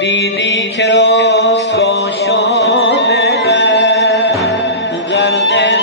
دیدی که راست با شانه غرق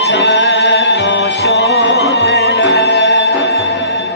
تمنا شده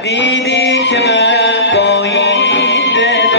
دیدی که من با این دل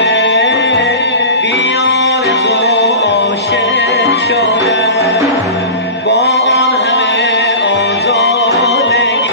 بی آرزو عاشق شدم با آن همه آزادگی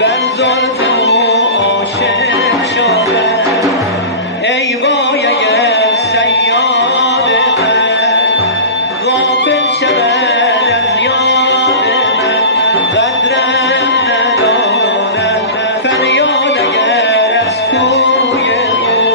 بر زلف او عاشق شدم ای وای اگر صیاد من غافل شود از یاد من قدرم نداند فریاد اگر از کوی او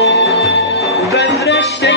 و از رشته